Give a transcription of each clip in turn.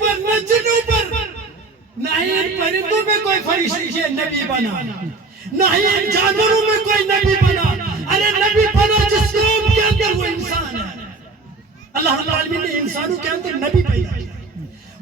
پر نہ جنوں پر، نہ ہی ان پرندوں میں کوئی فرشتے نبی بنا، نہ ہی ان جانوروں میں کوئی نبی بنا. ارے نبی بنا جس قوم کے اندر وہ انسان ہے. اللہ رب العالمین نے انسانوں کے اندر نبی پیدا کیا،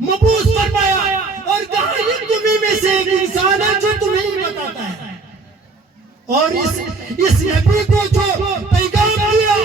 مبعوث فرمایا اور کہا یہ تمہیں میں سے ایک انسان ہے جو تمہیں ہی بتاتا ہے. اور اس نبی کو جو پیغام دیا،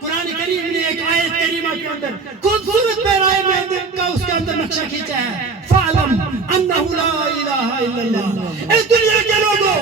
قرآن کریم نے ایک آیت کریمہ کے اندر خوبصورت پیغام کا اس کے اندر نقشہ کھینچا ہے. فَعْلَمْ أَنَّهُ لَا إِلَهَ إِلَّا اللَّهُ. اے دنیا کے لوگوں،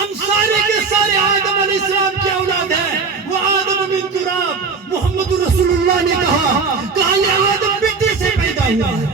ہم سارے کے سارے آدم علیہ السلام کی اولاد ہیں. وہ آدم من تراب. محمد رسول اللہ نے کہا یہ آدم مٹی سے پیدا ہوا ہے.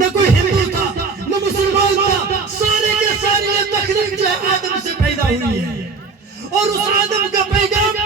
نہ کوئی ہندو تھا نہ مسلمان تھا، سارے کے سارے یہ تخلیق جو ہے آدم سے پیدا ہوئی ہے. اور اس آدم کا پیغام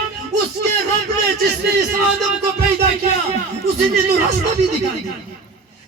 اس کے رب نے، جس نے اس آدم کو پیدا کیا، اسی نے تو راستہ بھی دکھایا.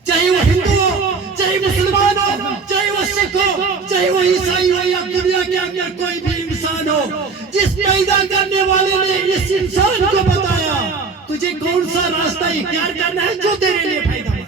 چاہے وہ ہندو ہو، چاہے مسلمان ہو، چاہے وہ سکھ ہو، چاہے وہ عیسائی ہو، یا دنیا کے اندر کوئی بھی انسان ہو، جس پیدا کرنے والے نے اس انسان کو بتایا تجھے کون سا راستہ اختیار کرنا ہے جو تیرے لیے پیدا ہوا.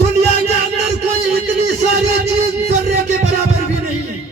دنیا کے اندر کوئی اتنی ساری چیز ذرے کے برابر بھی نہیں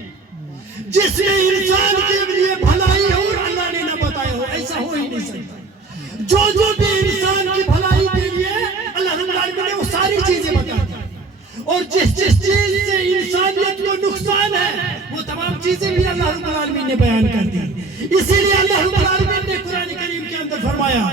جس میں انسان کے لیے بھلائی ہو اور اللہ نے نہ بتایا ہو. ایسا ہو ہی نہیں سکتا. جو بھی انسان کی بھلائی کے لیے اللہ رب العالمین نے وہ ساری چیزیں بتا دی، اور جس چیز سے انسانیت کو نقصان ہے وہ تمام چیزیں بھی اللہ رب العالمین نے بیان کر دی. اسی لیے اللہ رب العالمین نے قرآن کریم کے اندر فرمایا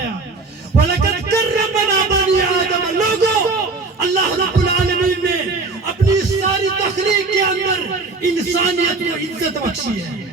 وَلَقَدْ كَرَّمْنَا بَنِي آدَمَ. لوگوں، اللہ رب العالمین نے اپنی ساری تخلیق کے اندر انسانیت کو عزت بخشی ہے.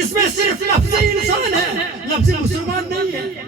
اس میں صرف لفظ انسان ہے، لفظ مسلمان نہیں ہے.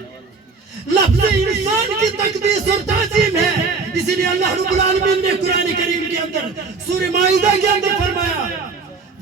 لفظ انسان کی تقدیس اور تعظیم ہے. اسی لیے اللہ رب العالمین نے قرآن کریم کے اندر سورہ مائدہ کے اندر فرمایا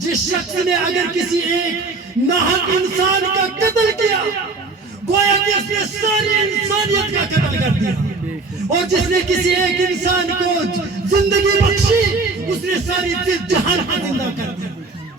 جس شخص نے اگر کسی ایک ناحق انسان کا قتل کیا گویا کہ اس نے ساری انسانیت کا قتل کر دیا، اور جس نے کسی ایک انسان کو زندگی بخشی اس نے ساری جہان کو زندہ کر دیا،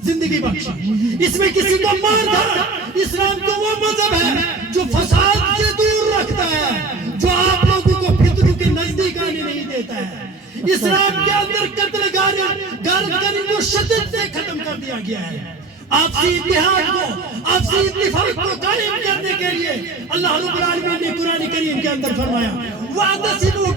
زندگی بخشی. اس میں کسی کا مار تھا. اسلام تو وہ مذہب ہے جو فساد سے دور رکھتا ہے، جو آپ لوگوں کو فتنوں کے نزدیک آنے نہیں دیتا ہے. اسلام کے اندر قتل غارت کو شدت سے ختم کر دیا گیا ہے. آپسی اتحاد کو، آپسی اتفاق کو قائم کرنے کے لیے اللہ رب العالمین نے قرآن کریم کے اندر فرمایا وَاعْتَصِمُوا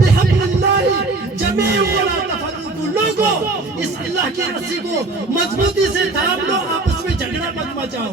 بِحَبْلِ اللَّهِ جَمِيعًا وَلَا تَفَرَّقُوا. لوگوں، اس اللہ کی رسی کو مضبوطی سے تھام لو، آپس میں جھگڑا مت مچاؤ.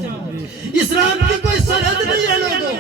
اسلام کی کوئی سرحد نہیں ہے لوگوں.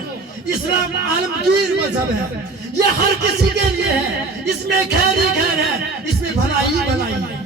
اسلام عالمگیر مذہب ہے، یہ ہر کسی کے لیے ہے. اس میں خیر ہی خیر ہے، اس میں بھلائی بھلائی ہے.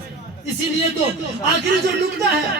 اسی لیے تو آخری جو نکتہ ہے،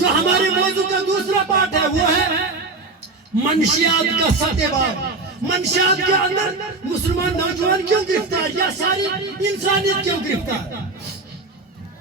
جو ہمارے موضوع کا دوسرا پارٹ ہے، وہ ہے منشیات کا سطح باب. منشیات کے اندر مسلمان نوجوان کیوں گرفتار، یا ساری انسانیت کیوں گرفتار؟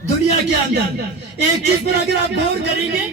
دنیا کے اندر ایک چیز پر اگر آپ غور کریں گے،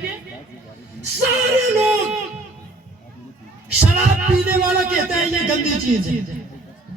سارے لوگ شراب پینے والا کہتا ہے یہ گندی چیز ہے.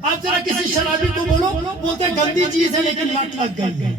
آپ ذرا کسی شرابی کو بولو، بولتے ہیں گندی چیز ہے لیکن لت لگ گئی ہے.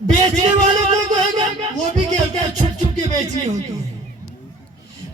بیچنے والے کو کہے گا، وہ بھی کہتا ہے چھپ چھپ کے بیچنی ہوتی ہے.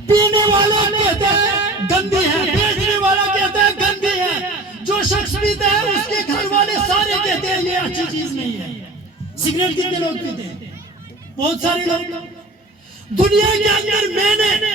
پینے والا کہتا ہے گندی ہے، بیچنے والا کہتا ہے گندی ہے. جو شخص پیتا ہے اس کے گھر والے سارے کہتے ہیں یہ اچھی چیز نہیں ہے. سگریٹ کتنے لوگ پیتے ہیں؟ بہت سارے لوگ. دنیا کے اندر میں نے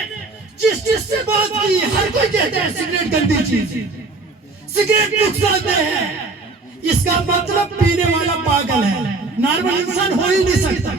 جس سے بات کی ہر کوئی کہتا ہے سگریٹ گندی چیز، سگریٹ نقصان دہ ہے. اس کا مطلب پینے والا پاگل ہے، نارمل انسان ہو ہی نہیں سکتا.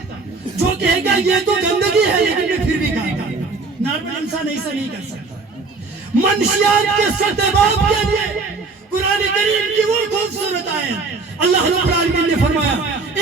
جو کہے گا یہ تو گندگی ہے لیکن میں پھر بھی کہتا ہوں، نارمل انسان ایسا نہیں کر سکتا. منشیات کے سطح باب کے لیے قرآن کریم کی وہ خوبصورت آیت اللہ رب العالمین نے فرمایا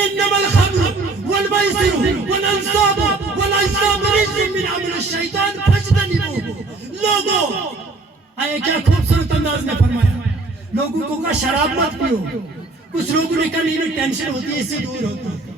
انما الخمر والمیسر والانصاب والازلام رجس من عمل الشیطان فاجتنبوه. لوگوں، آئے کیا خوبصورت انداز میں فرمایا. لوگوں کو کہا شراب مت پیو. کچھ لوگوں نے کہا نہیں ٹینشن ہوتی ہے اس سے دور ہوتی ہے.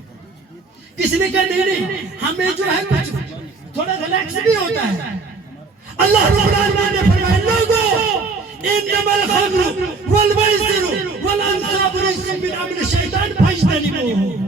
کسی نے کہا نہیں ہمیں جو ہے کچھ تھوڑا ریلیکس بھی ہوتا ہے. اللہ رب العالمین نے فرمایا لوگوں انما الخمر والمیسر والانصاب رجس من عمل الشیطان فاجتنبوه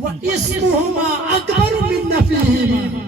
واسمهما اکبر من نفعهما.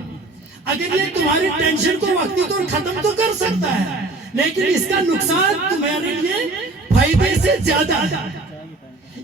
اگر یہ تمہاری ٹینشن کو وقتی طور ختم تو کر سکتا ہے لیکن اس کا نقصان تمہارے لیے فائدے سے زیادہ ہے.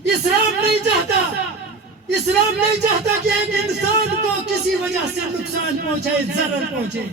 اسلام نہیں چاہتا، اسلام نہیں چاہتا کہ ایک انسان کو کسی وجہ سے نقصان پہنچے، ضرر پہنچے.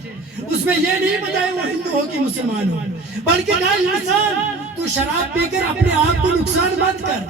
اس میں یہ نہیں بتایا وہ ہندو ہو کہ مسلمان ہو، بلکہ نہ انسان تو شراب پی کر اپنے آپ کو نقصان مت کر،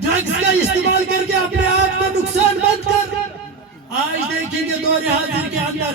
ڈرگز کا استعمال کر کے اپنے آپ کو نقصان مت کر. آج دیکھیں گے دور حاضر کے اندر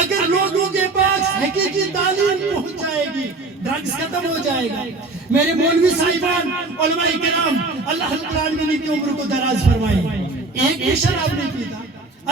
اگر لوگوں کے پاس حقیقی تعلیم پہنچ جائے گی، ڈرگز ختم ہو جائے گا. میرے مولوی صاحبان، علماء کرام، اللہ رب العالمین کی عمر کو دراز فرمائے، ایک بھی شراب نہیں پیتا،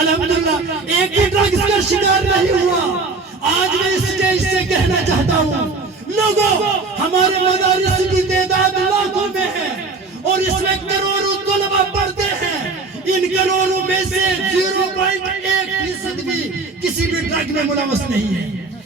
الحمدللہ ایک بھی ڈرگز کا شکار نہیں ہوا. آج میں اس اسٹیج سے کہنا چاہتا ہوں لوگوں، ہمارے مدارس کی تعداد لاکھوں میں ہے اور اس میں کروڑوں طلبہ پڑھتے ہیں. ان کروڑوں میں سے 0.1% بھی کسی بھی ڈرگ میں ملوث نہیں ہے.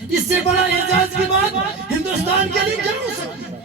اس سے بڑا اعزاز کی بات ہندوستان کے لیے کیا ہو سکتی ہے؟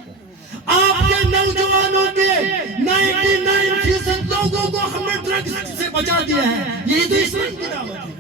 آپ کے نوجوانوں کے 99% لوگوں کو ہم نے ڈرگز سے بچا دیا ہے. یہی تو اسلام کی دعوت ہے.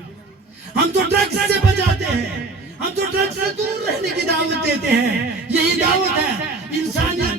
ہم تو ڈرگز سے بچاتے ہیں، ہم تو ڈرگز سے دور رہنے کی دعوت دیتے ہیں. یہی دعوت ہے انسانیت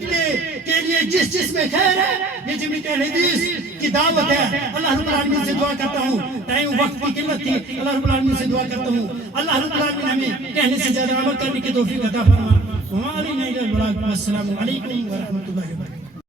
کے لیے. جس میں خیر ہے یہ جمعیت اہل حدیث کی دعوت ہے. اللہ رب العالمین سے دعا کرتا ہوں، ٹائم وقت کی قلت تھی، اللہ رب العالمین سے دعا کرتا ہوں اللہ رب العالمین ہمیں کہنے سے زیادہ عمل کرنے کی توفیق عطا فرما. السلام علیکم ورحمۃ اللہ وبرکاتہ.